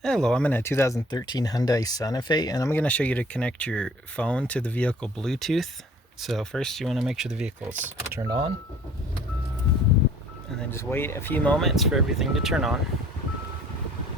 Hello, I'm in a 2013 Hyundai Santa Fe, and I'm going to show you to connect your phone to the vehicle Bluetooth. So first you want to make sure the vehicle's turned on, and then just wait a few moments for everything to turn on.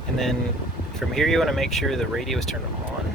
And then from here you want to make sure the radio is turned on,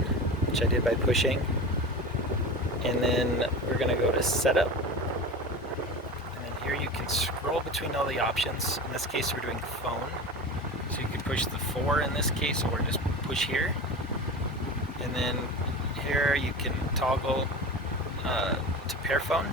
which I did by pushing. And then we're going to go to setup. And then here you can scroll between all the options. In this case we're doing phone. So you can push the 4 in this case, or just push here. And then here you can toggle to pair phone.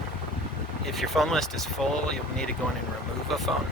If your phone list is full, you'll need to go in and remove a phone.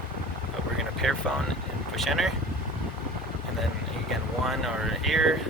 But we're going to pair phone and push enter. And then again, 1 or here.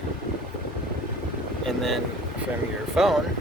And then from your phone,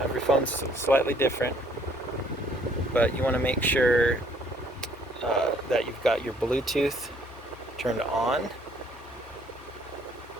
every phone's slightly different, but you want to make sure that you've got your Bluetooth turned on,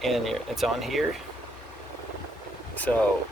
and it's on here. So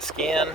scan,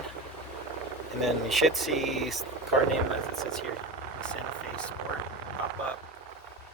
and then you should see car name as it says here, Santa Fe Sport, pop up.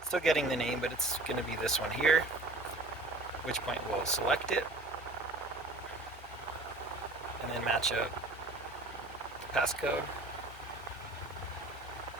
Still getting the name, but it's going to be this one here, at which point we'll select it, and then match up the passcode.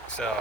So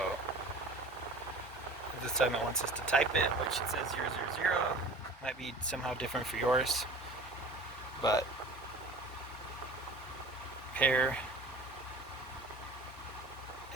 this time it wants us to type it, which it says 000. Might be somehow different for yours, but pair,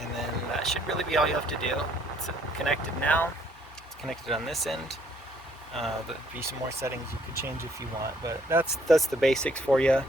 and then that should really be all you have to do. It's connected now. It's connected on this end. There'll be some more settings you could change if you want, but that's the basics for you.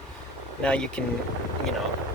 Now you can,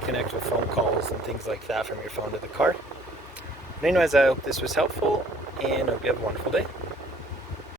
connect with phone calls and things like that from your phone to the car. But anyways, I hope this was helpful, and I hope you have a wonderful day.